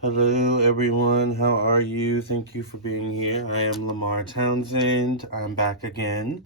Hello everyone, how are you? Thank you for being here. I am Lamarr Townsend. I'm back again.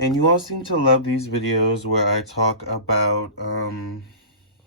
And you all seem to love these videos where I talk about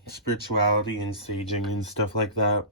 spirituality and saging and stuff like that.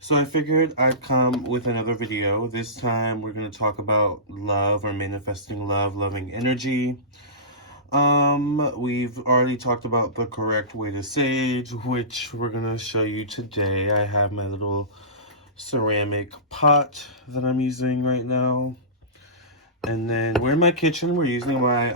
So I figured I'd come with another video. This time we're going to talk about love or manifesting love, loving energy. We've already talked about the correct way to sage, which we're gonna show you today. I have my little ceramic pot that I'm using right now. And then we're in my kitchen. We're using my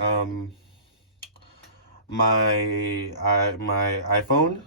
iPhone.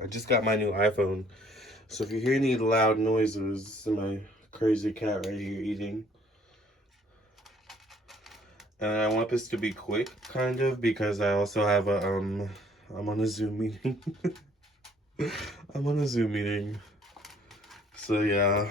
I just got my new iPhone. So if you hear any loud noises, this is my crazy cat right here eating. And I want this to be quick, kind of, because I also have a, I'm on a Zoom meeting. I'm on a Zoom meeting. So, yeah.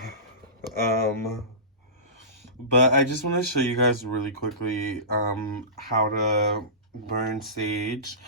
But I just want to show you guys really quickly, how to burn sage.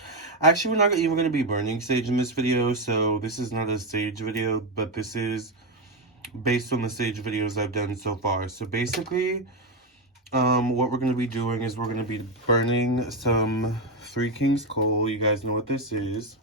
Actually, we're not even going to be burning sage in this video, so this is not a sage video, but this is based on the sage videos I've done so far. So, basically, what we're going to be doing is we're going to be burning some Three Kings coal. You guys know what this is.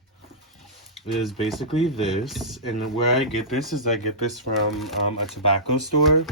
It is basically this, and where I get this is I get this from a tobacco store,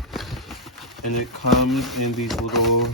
and it comes in these little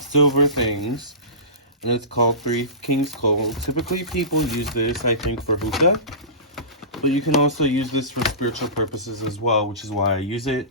silver things, and it's called Three Kings coal. Typically people use this, I think, for hookah, but you can also use this for spiritual purposes as well, which is why I use it.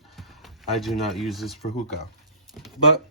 I do not use this for hookah. But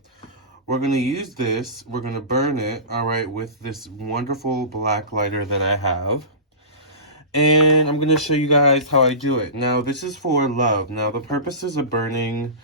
we're going to use this, we're going to burn it, all right, with this wonderful black lighter that I have. And I'm going to show you guys how I do it. Now, this is for love. Now, the purposes of burning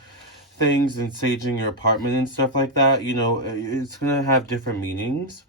things and saging your apartment and stuff like that, you know, it's going to have different meanings.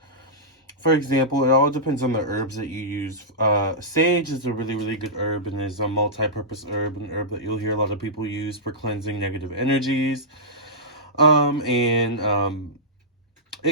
For example, it all depends on the herbs that you use. Sage is a really, really good herb and is a multi-purpose herb, an herb that you'll hear a lot of people use for cleansing negative energies. It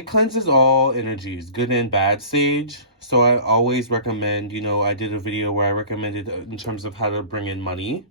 cleanses all energies, good and bad sage. So I always recommend, you know, I did a video where I recommended in terms of how to bring in money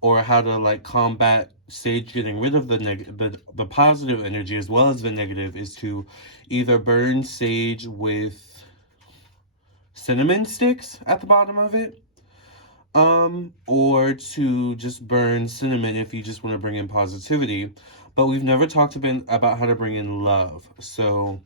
or how to like combat sage getting rid of the positive energy as well as the negative is to either burn sage with cinnamon sticks at the bottom of it, or to just burn cinnamon if you just want to bring in positivity. But we've never talked about how to bring in love. So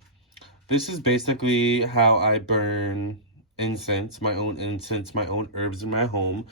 this is basically how I burn incense, my own herbs in my home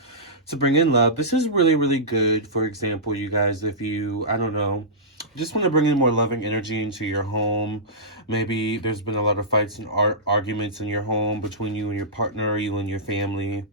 to bring in love. This is really, really good. For example, you guys, if you, I don't know, just want to bring in more loving energy into your home. Maybe there's been a lot of fights and arguments in your home between you and your partner or you and your family.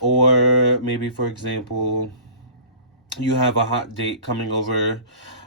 Or maybe, for example, you have a hot date coming over,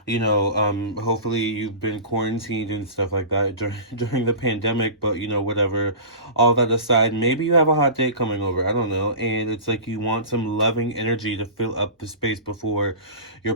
you know, hopefully you've been quarantined and stuff like that during the pandemic, but, you know, whatever, all that aside, maybe you have a hot date coming over, I don't know, and it's like you want some loving energy to fill up the space before your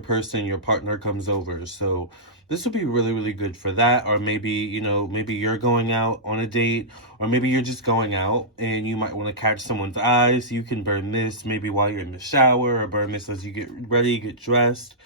partner comes over. So this would be really, really good for that. Or maybe, you know, maybe you're going out on a date, or maybe you're just going out and you might want to catch someone's eyes. You can burn this maybe while you're in the shower, or burn this as you get ready, get dressed.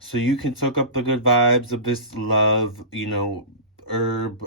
So you can soak up the good vibes of this love, you know, herb,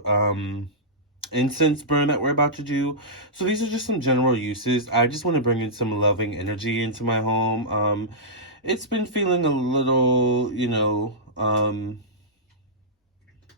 incense burn that we're about to do. So these are just some general uses. I just want to bring in some loving energy into my home. It's been feeling a little, you know,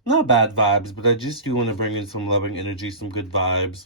not bad vibes, but I just do want to bring in some loving energy, some good vibes.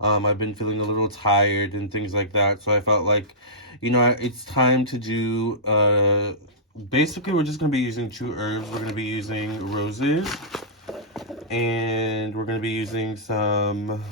I've been feeling a little tired and things like that, so I felt like, you know, it's time to do, basically we're just going to be using two herbs. We're going to be using roses, and we're going to be using some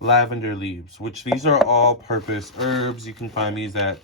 lavender leaves, which these are all-purpose herbs. You can find these at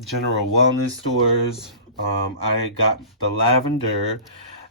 general wellness stores. I got the lavender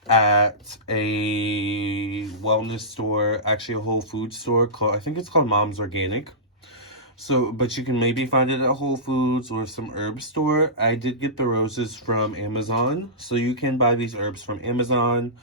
at a wellness store, actually a Whole Foods store called, I think it's called Mom's Organic. So, but you can maybe find it at Whole Foods or some herb store. I did get the roses from Amazon, so you can buy these herbs from Amazon.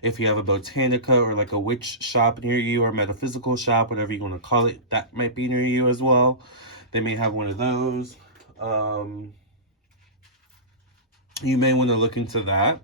If you have a botanica or like a witch shop near you, or metaphysical shop, whatever you want to call it, that might be near you as well. They may have one of those. You may want to look into that.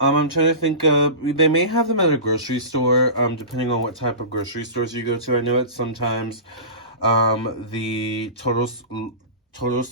I'm trying to think of, they may have them at a grocery store, depending on what type of grocery stores you go to. I know that sometimes the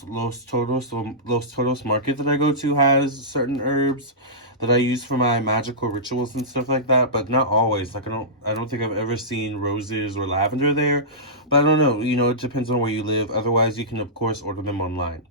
Los Toros market that I go to has certain herbs that I use for my magical rituals and stuff like that, but not always. Like I don't think I've ever seen roses or lavender there, but I don't know, you know, it depends on where you live. Otherwise, you can of course order them online.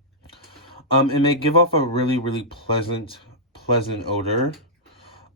It may give off a really, really pleasant odor.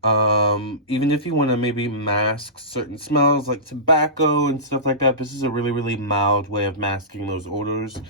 Even if you want to maybe mask certain smells like tobacco and stuff like that, this is a really, really mild way of masking those odors.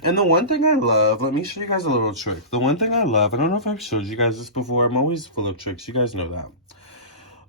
And the one thing I love, let me show you guys a little trick. The one thing I love, I don't know if I've showed you guys this before, I'm always full of tricks, you guys know that.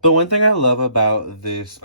The one thing I love about this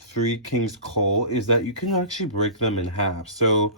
Three Kings coal is that you can actually break them in half. So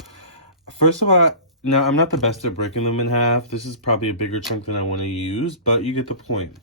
first of all, now, I'm not the best at breaking them in half. This is probably a bigger chunk than I want to use, but you get the point.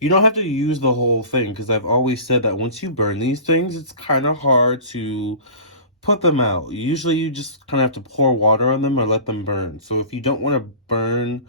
You don't have to use the whole thing, because I've always said that once you burn these things, it's kind of hard to put them out. Usually, you just kind of have to pour water on them or let them burn. So if you don't want to burn,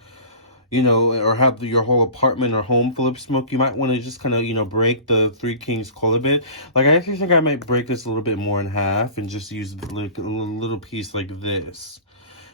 you know, or have your whole apartment or home full of smoke, you might want to just kind of, you know, break the Three Kings coal a bit. Like, I actually think I might break this a little bit more in half and just use like a little piece like this.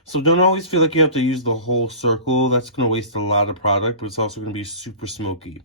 So don't always feel like you have to use the whole circle. That's going to waste a lot of product, but it's also going to be super smoky.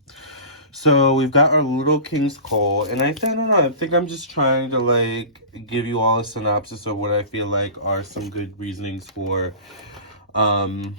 So we've got our little King's Coal, and I don't know, I think I'm just trying to like give you all a synopsis of what I feel like are some good reasonings for doing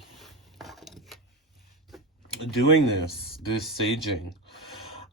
this saging.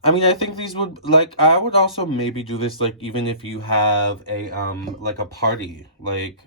I mean, I think these would, like, I would also maybe do this, like, even if you have a, like, a party, like,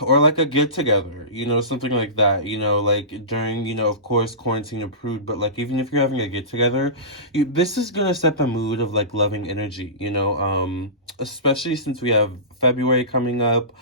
or like a get together, you know, something like that, you know, like during, you know, of course, quarantine approved, but like even if you're having a get together, this is gonna set the mood of like loving energy, you know, especially since we have February coming up,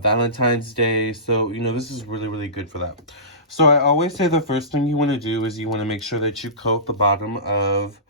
Valentine's Day, so you know, this is really, really good for that. So I always say the first thing you want to do is you want to make sure that you coat the bottom of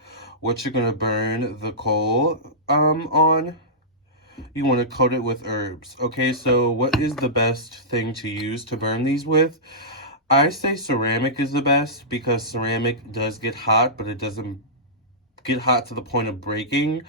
what you're gonna burn the coal on. You want to coat it with herbs. Okay, so what is the best thing to use to burn these with? I say ceramic is the best because ceramic does get hot, but it doesn't get hot to the point of breaking.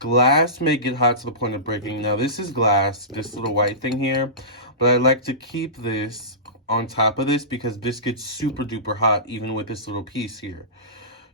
Glass may get hot to the point of breaking. Now, this is glass, this little white thing here, but I like to keep this on top of this because this gets super duper hot even with this little piece here.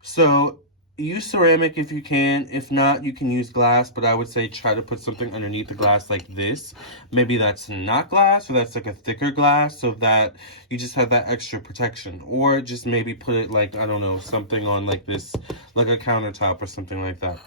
So use ceramic if you can. If not, you can use glass, but I would say try to put something underneath the glass like this. Maybe that's not glass, or that's like a thicker glass, so that you just have that extra protection. Or just maybe put it like, I don't know, something on like this, like a countertop or something like that.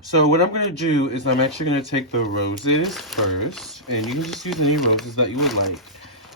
So what I'm going to do is I'm actually going to take the roses first, and you can just use any roses that you would like.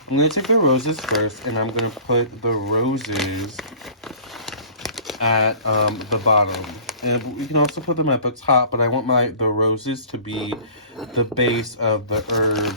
I'm going to take the roses first, and I'm going to put the roses at the bottom, and we can also put them at the top, but I want the roses to be the base of the herb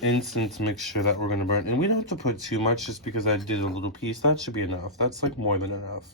incense mixture that we're going to burn. And we don't have to put too much just because I did a little piece. That should be enough. That's like more than enough,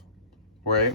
right?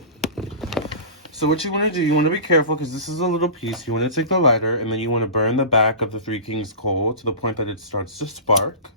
So what you want to do, you want to be careful because this is a little piece. You want to take the lighter and then you want to burn the back of the Three Kings coal to the point that it starts to spark.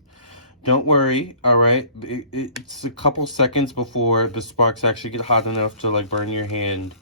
Don't worry, all right? It's a couple seconds before the sparks actually get hot enough to like burn your hand.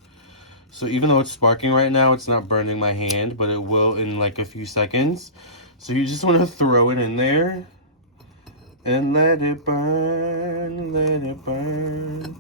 So even though it's sparking right now, it's not burning my hand, but it will in like a few seconds. So you just want to throw it in there and let it burn, let it burn,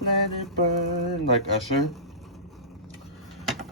let it burn, like Usher.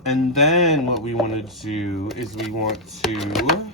And then what we want to do is we want to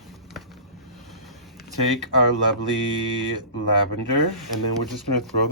take our lovely lavender, and then we're just going to throw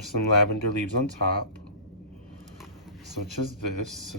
some lavender leaves on top, such as this,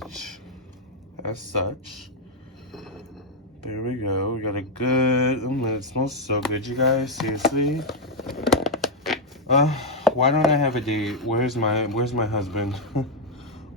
as such. There we go. We got a good, it smells so good, you guys, seriously. Why don't I have a date? Where's my husband?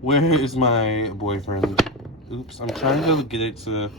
Where is my boyfriend? Oops, I'm trying to get it to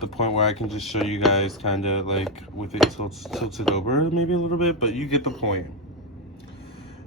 the point where I can just show you guys kind of like with it tilted over maybe a little bit, but you get the point.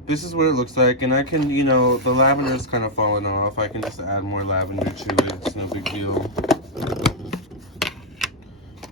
This is what it looks like, and I can, you know, the lavender is kind of falling off. I can just add more lavender to it. It's no big deal,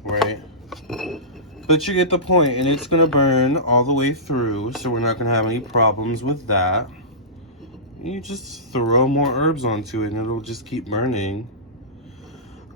right? But you get the point, and it's gonna burn all the way through, so we're not gonna have any problems with that. You just throw more herbs onto it and it'll just keep burning.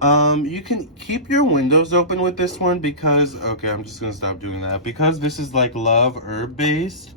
You can keep your windows open with this one because, okay, I'm just gonna stop doing that. Because this is like love herb based,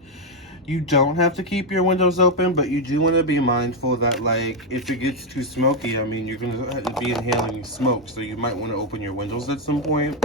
you don't have to keep your windows open, but you do want to be mindful that, like, if it gets too smoky, I mean, you're gonna be inhaling smoke, so you might want to open your windows at some point.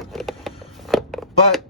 But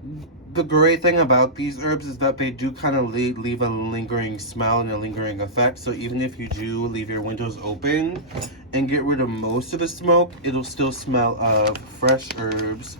the great thing about these herbs is that they do kind of leave a lingering smell and a lingering effect. So even if you do leave your windows open and get rid of most of the smoke, it'll still smell of fresh herbs.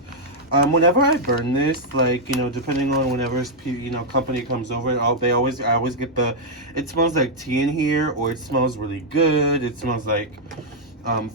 Whenever I burn this, like, you know, depending on whenever, you know, company comes over, I always get the, it smells like tea in here, or it smells really good. It smells like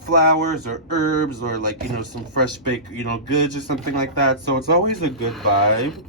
flowers or herbs, or like, you know, some fresh baked, you know, goods or something like that. So it's always a good vibe,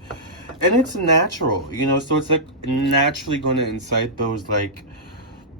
and it's natural, you know, so it's like naturally going to incite those like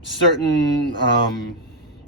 certain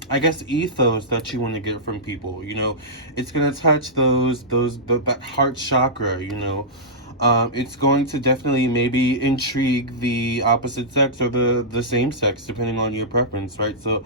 I guess ethos that you want to get from people. You know, it's going to touch that heart chakra, you know. It's going to definitely maybe intrigue the opposite sex or the same sex, depending on your preference, right? So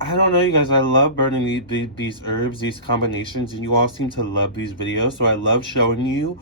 I don't know, you guys. I love burning these herbs, these combinations, and you all seem to love these videos. So I love showing you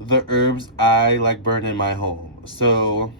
the herbs I like burn in my home. So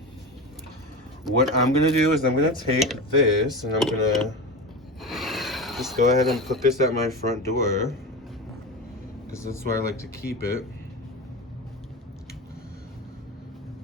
what I'm gonna do is I'm gonna take this and I'm gonna just go ahead and put this at my front door, because that's where I like to keep it.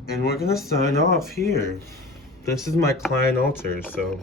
And we're gonna sign off here. This is my client altar, so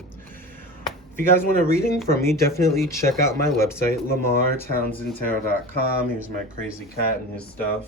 if you guys want a reading from me, definitely check out my website, LamarrTownsendTarot.com. Here's my crazy cat and his stuff.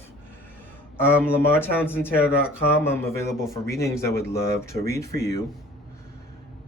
LamarrTownsendTarot.com. I'm available for readings. I would love to read for you.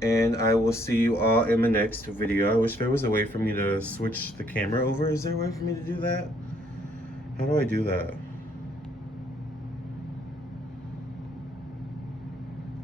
And I will see you all in the next video. I wish there was a way for me to switch the camera over. Is there a way for me to do that? How do I do that?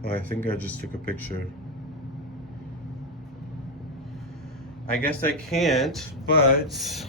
Oh, I think I just took a picture. I guess I can't, but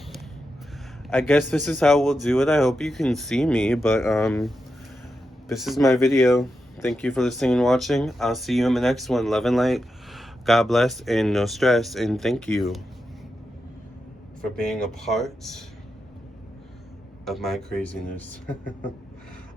I guess this is how we'll do it. I hope you can see me, but this is my video. Thank you for listening and watching. I'll see you in the next one. Love and light. God bless and no stress. And thank you for being a part of my craziness. All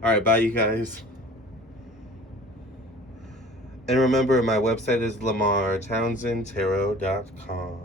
right, bye, you guys. And remember, my website is LamarrTownsendTarot.com.